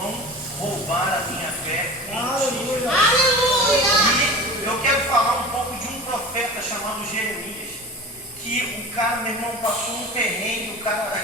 vão roubar a minha fé em ti. Aleluia! E eu quero falar um pouco de um profeta chamado Jeremias, que o cara, meu irmão, passou um perrengue, o cara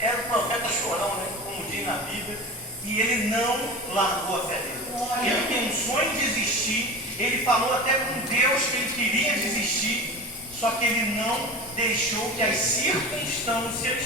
era um profeta chorão, né, como diz na Bíblia, e ele não largou a fé dele. Ele pensou em desistir, ele falou até com Deus que ele queria desistir, só que ele não deixou que as circunstâncias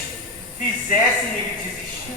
fizessem ele desistir.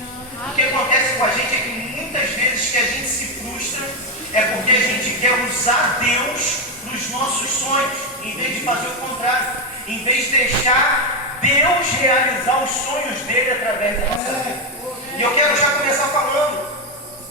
O que acontece com a gente é que muitas vezes que a gente se frustra é porque a gente quer usar Deus nos nossos sonhos, em vez de fazer o contrário, em vez de deixar Deus realizar os sonhos dele através da nossa vida. E eu quero já começar falando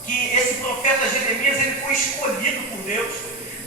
que esse profeta Jeremias, ele foi escolhido por Deus.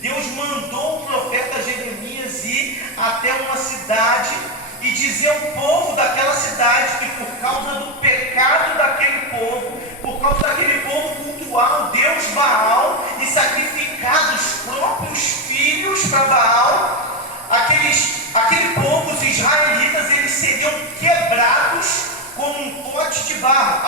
Deus mandou o profeta Jeremias ir até uma cidade e dizer ao povo daquela cidade que por causa do pecado daquele povo, por causa daquele povo cultuar o Deus Baal e sacrificar os próprios filhos para Baal, aquele povo, os israelitas, eles seriam quebrados como um pote de barro.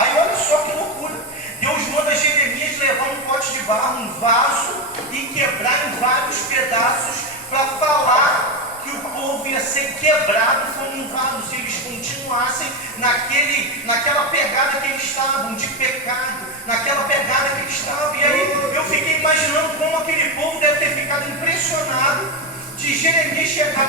Aí olha só que loucura. Deus manda Jeremias levar um pote de barro, um vaso, e quebrar em vários pedaços para falar que o povo ia ser quebrado como um vaso se eles continuassem naquela pegada que eles estavam, de pecado, naquela pegada que eles estavam. E aí eu fiquei imaginando como aquele povo deve ter ficado impressionado de Jeremias chegar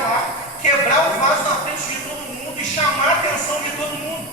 lá, quebrar o vaso na frente de todo mundo e chamar a atenção de todo mundo.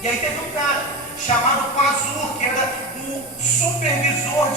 E aí teve um cara chamado Pazur, que era o supervisor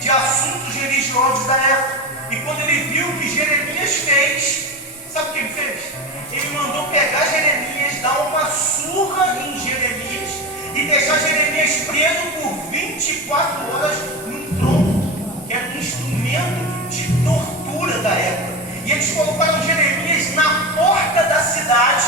de assuntos religiosos da época. E quando ele viu o que Jeremias fez, sabe o que ele fez? Ele mandou pegar Jeremias, dar uma surra em Jeremias e deixar Jeremias preso por 24 horas num tronco, que era um instrumento de tortura da época. E eles colocaram Jeremias na porta da cidade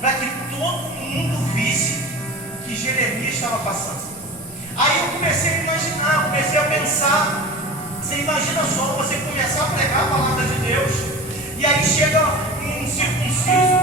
para que todo mundo visse o que Jeremias estava passando. Aí eu comecei a imaginar, comecei a pensar. Você imagina só, você começar a pregar a palavra de Deus, e aí chega um circunciso,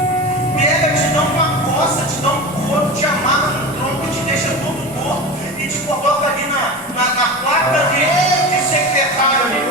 pega, te dá uma coça, te dá um couro, te amarra num tronco, te deixa todo torto e te coloca ali na placa de secretário ali,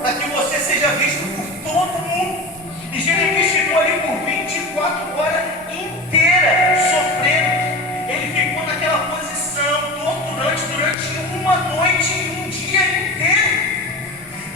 para que você seja visto por todo mundo. E Jeremias ficou ali por 24 horas inteiras sofrendo. Ele ficou naquela posição torturante durante uma noite e um dia inteiro.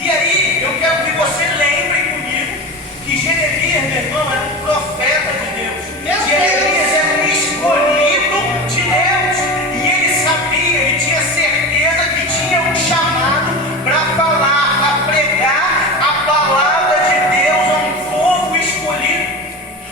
E aí, eu quero que você lembre comigo que Jeremias, meu irmão, era um profeta de Deus. Jeremias era um escolhido de Deus. E ele sabia, ele tinha certeza que tinha um chamado para falar, para pregar a palavra de Deus a um povo escolhido.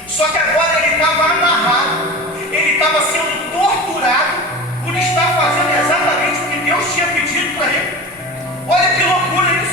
Só que agora ele estava amarrado, ele estava sendo torturado por estar fazendo exatamente o que Deus tinha pedido para ele. Olha que loucura isso.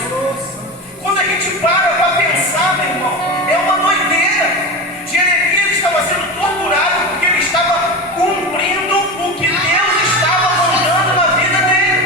Quando a gente para pensar, meu irmão, é uma doideira. Jeremias estava sendo torturado porque ele estava cumprindo o que Deus estava mandando na vida dele.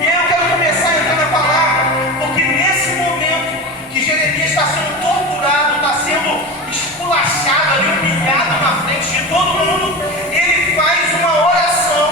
E aí eu quero começar a entrar na palavra, porque nesse momento que Jeremias está sendo torturado, está sendo esculachado ali, humilhado na frente de todo mundo, ele faz uma oração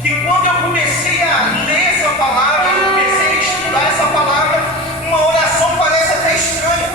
que quando eu comecei a ler essa palavra, eu comecei a estudar essa palavra, uma oração parece até estranha.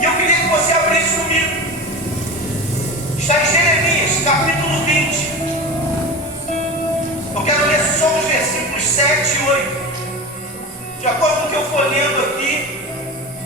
E eu queria que você abrisse comigo. Está em Jeremias, capítulo 20. Eu quero ler só os versículos 7 e 8. De acordo com o que eu for lendo aqui.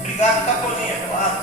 Obrigado, Capolinha, claro.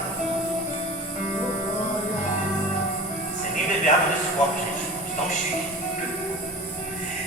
Você nem bebe água nesse copo, gente. Tão chique.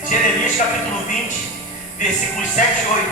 Jeremias, capítulo 20, versículos 7 e 8.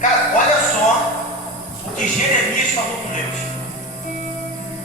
Cara, olha só o que Jeremias falou com Deus.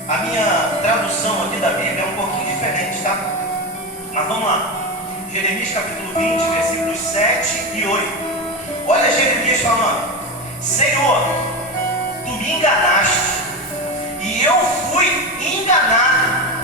A minha tradução aqui da Bíblia é um pouquinho diferente, tá? Mas vamos lá. Jeremias capítulo 20, versículos 7 e 8. Olha Jeremias falando: Senhor, tu me enganaste e eu fui enganado.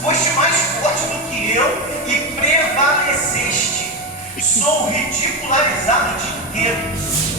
Foste mais forte do que eu e prevaleceste. Sou ridicularizado o dia inteiro.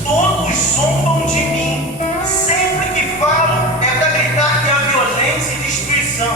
Todos zombam de mim. Sempre que falo é para gritar que há violência e destruição.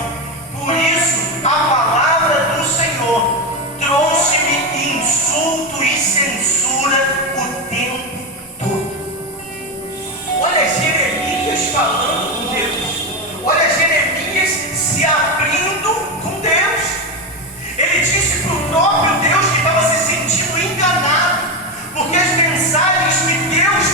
Por isso a palavra do Senhor trouxe-me insulto e censura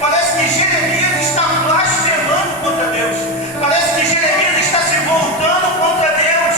Parece que Jeremias está blasfemando contra Deus. Parece que Jeremias está se voltando contra Deus.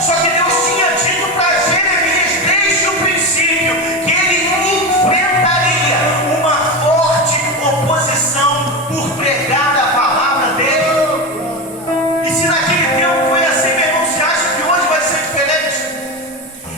Só que Deus tinha dito para Jeremias desde o princípio que ele enfrentaria uma forte oposição por pregar a palavra dele. E se naquele tempo foi assim, meu irmão, você acha que hoje vai ser diferente?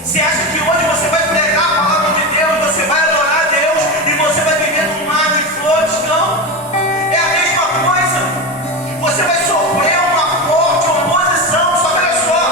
Você acha que hoje você vai pregar a palavra de Deus, você vai adorar a Deus e você vai viver num mar de flores? Não. É a mesma coisa. Você vai sofrer uma forte oposição. Só que olha só,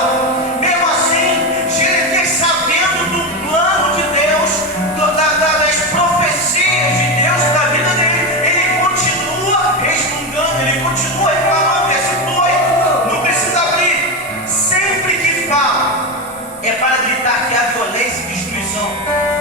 mesmo assim, Jeremias, sabendo do plano de Deus, das profecias de Deus da vida dele, ele continua resmungando, ele continua reclamando. Verso 2, não precisa abrir. Sempre que fala, é para gritar que há violência e destruição.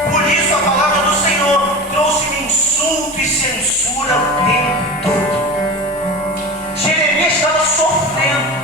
Por isso a palavra do Senhor trouxe-me insulto e censura o tempo todo. Jeremias estava sofrendo.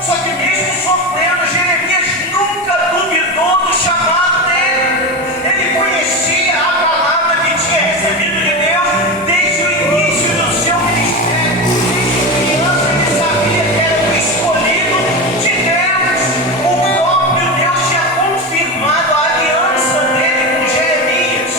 Só que mesmo sofrendo, Jeremias nunca duvidou do chamado dele. Ele conhecia a palavra que tinha recebido de Deus desde o início do seu ministério. Desde criança ele sabia que era o escolhido de Deus. O próprio Deus tinha confirmado a aliança dele com Jeremias.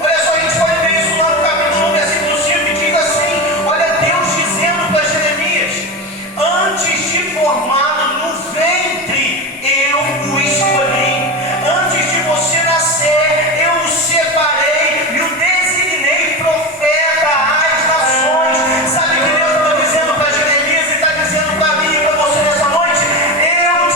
Olha só, a gente pode ver isso lá no capítulo 1, versículo 5, que diz assim: olha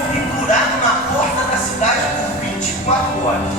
ficou pendurado na porta da cidade por 24 horas.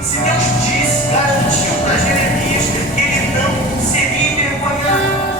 Se Deus disse, garantiu para Jeremias que ele não seria envergonhado.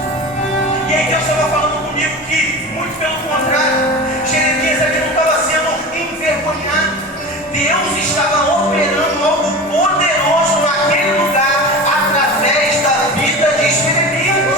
E aí Deus estava falando comigo que, muito pelo contrário, Jeremias aqui não estava sendo envergonhado. Deus estava operando algo poderoso naquele lugar através da vida de Jeremias.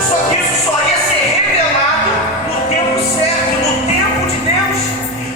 Só que isso só ia ser revelado no tempo certo, no tempo de Deus.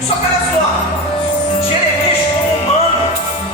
Só que olha só, Jeremias, como humano,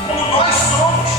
como nós somos,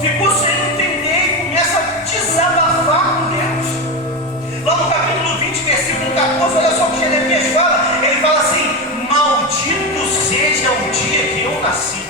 ficou sem entender e começa a desabafar com Deus. Lá no capítulo 20, versículo 14, olha só o que Jeremias fala. Ele fala assim: maldito seja o dia que eu nasci.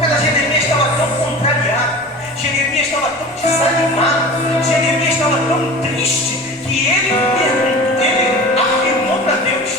Cara, Jeremias estava tão contrariado, Jeremias estava tão desanimado, Jeremias estava tão triste, que ele afirmou para Deus: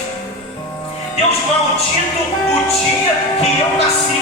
Deus, maldito o dia que eu nasci.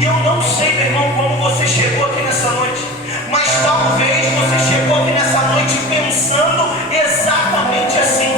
E eu não sei, meu irmão, como você chegou aqui nessa noite, mas talvez você chegou aqui nessa noite pensando exatamente assim: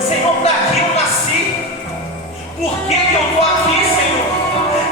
Senhor, para que eu nasci? Por que eu estou aqui, Senhor?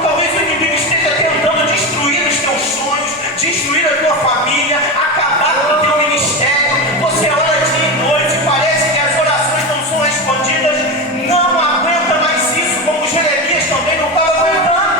Talvez o inimigo esteja tentando destruir os teus sonhos, destruir a tua família, acabar com o teu ministério. Você ora dia e noite, parece que as orações não são respondidas. Não aguenta mais isso, como Jeremias também não estava aguentando.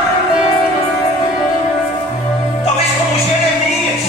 Talvez como Jeremias,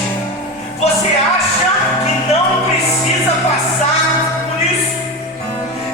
você acha que não precisa passar por isso.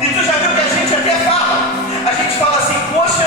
E tu já viu que a gente até fala? A gente fala assim: poxa,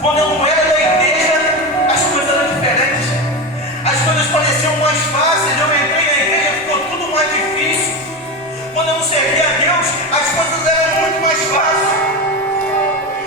quando eu não era da igreja, as coisas eram diferentes. As coisas pareciam mais fáceis. Eu entrei na igreja, ficou tudo mais difícil. Quando eu não servia a Deus, as coisas eram muito mais fáceis.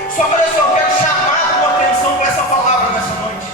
Só que olha só, eu quero chamar a tua atenção para essa palavra nessa noite.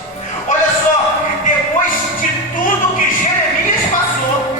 Olha só, depois de tudo que Jeremias passou,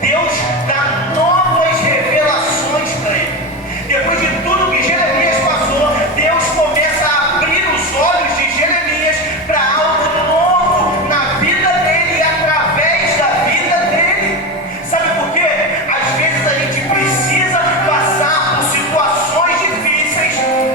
Deus dá novas revelações para ele. Depois de tudo que Jeremias passou, Deus começa a abrir os olhos de Jeremias para algo novo na vida dele e através da vida dele. Sabe por quê? Às vezes a gente precisa passar por situações difíceis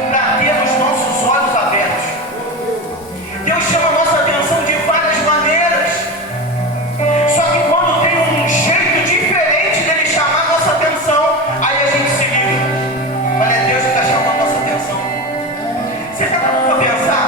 para ter os nossos olhos abertos. Deus chama a nossa atenção de várias maneiras. Só que quando tem um jeito diferente dele chamar a nossa atenção, aí a gente se liga. Olha, é Deus que está chamando a nossa atenção. Você está dando para pensar?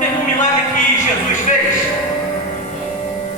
Teve um milagre que Jesus fez,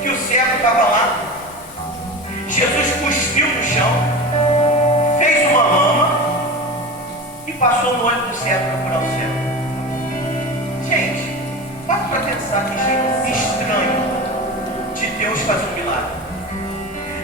que o cego estava lá. Jesus cuspiu no chão, fez uma lama e passou no olho do cego para curar o cego. Gente, para pensar que jeito estranho de Deus fazer um milagre.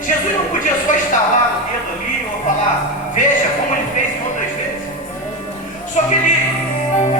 Jesus não podia só estalar o dedo ali ou falar: veja como ele fez em outras vezes. Só que ele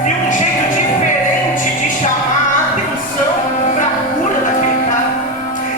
viu um jeito diferente de chamar a atenção para a cura daquele cara.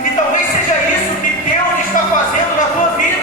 E talvez seja isso que Deus está fazendo na tua vida,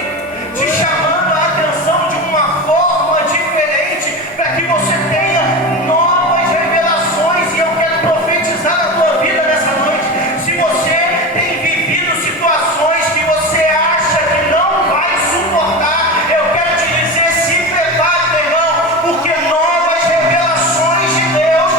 te chamando a atenção de uma forma diferente, para que você tenha novas revelações. E eu quero profetizar na tua vida nessa noite. Se você tem vivido situações que você acha que não vai suportar, eu quero te dizer: se prepare, meu irmão, porque novas revelações de Deus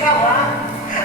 calar.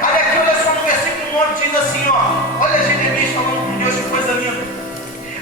Olha aqui, olha só no versículo 9, diz assim, ó. Olha Jeremias falando com Deus, que coisa linda.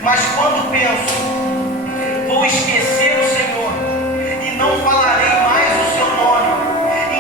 Mas quando penso, vou esquecer o Senhor e não falarei mais o seu nome,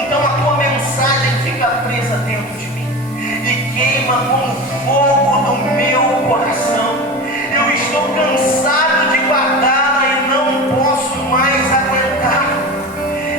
então a tua mensagem fica presa dentro de mim e queima como fogo no meu coração. Eu estou cansado de guardá-la e não posso mais aguentar.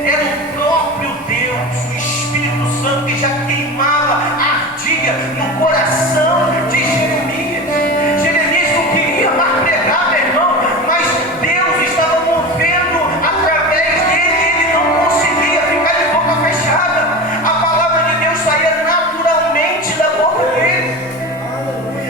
Era o próprio Deus, o Espírito Santo, que já queimava, ardia no coração de Jeremias. Jeremias não queria mais pregar, meu irmão, mas Deus estava movendo através dele e ele não conseguia ficar de boca fechada. A palavra de Deus saía naturalmente da boca dele.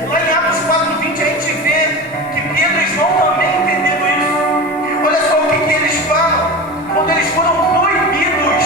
Lá em Atos 4:20 a gente vê que Pedro e João também entenderam isso. Olha só o que eles falam quando eles foram proibidos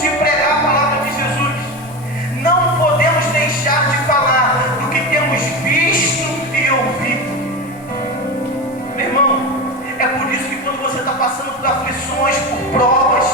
de pregar a palavra de Jesus. Não podemos deixar de falar do que temos visto e ouvido. Meu irmão, é por isso que quando você está passando por aflições, por provas,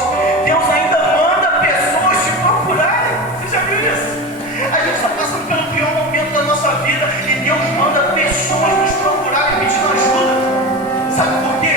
Deus ainda manda pessoas te procurarem. Você já viu isso? A gente está passando pelo pior momento da nossa vida e Deus manda pessoas nos procurarem pedindo ajuda. Sabe por quê?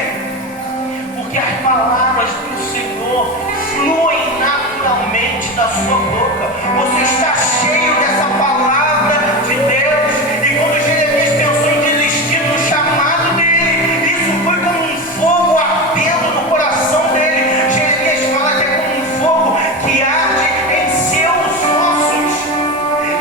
Porque as palavras do Senhor fluem naturalmente da sua boca. Você está cheio dessa palavra de Deus. E quando Jeremias pensou em desistir do chamado dele, isso foi como um fogo ardendo no coração dele. Jeremias fala que é como um fogo que arde em seus ossos.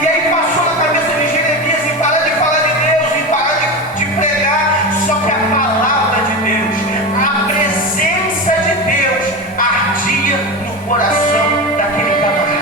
E aí passou na cabeça de Jeremias em parar de falar de Deus, em parar de pregar, só que a palavra de Deus, a presença de Deus ardia no coração daquele camarada.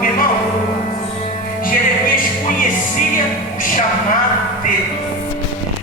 Meu irmão, Jeremias conhecia o chamado dele.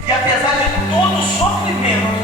E apesar de todo o sofrimento,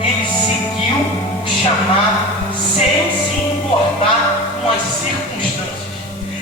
ele seguiu o chamado sem se importar com as circunstâncias,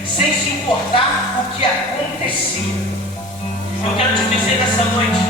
sem se importar com o que acontecia. Eu quero te dizer nessa noite,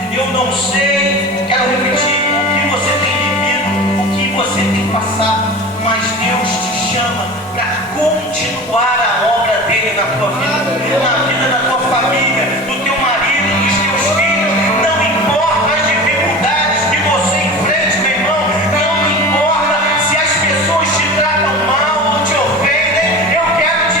eu não sei, quero repetir, o que você tem vivido, o que você tem passado, mas Deus te chama para continuar a obra dele na tua vida, na vida da tua família, do teu marido, dos teus filhos. Não importa as dificuldades que você enfrente, meu irmão, não importa se as pessoas te tratam mal ou te ofendem. Eu quero te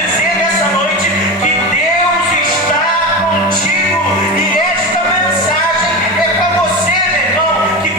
dizer nessa noite que Deus está contigo, e esta mensagem é para você, meu irmão, que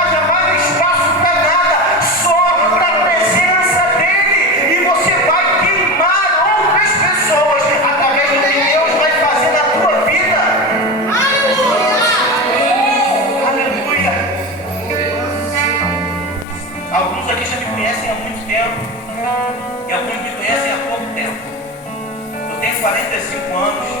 45 anos,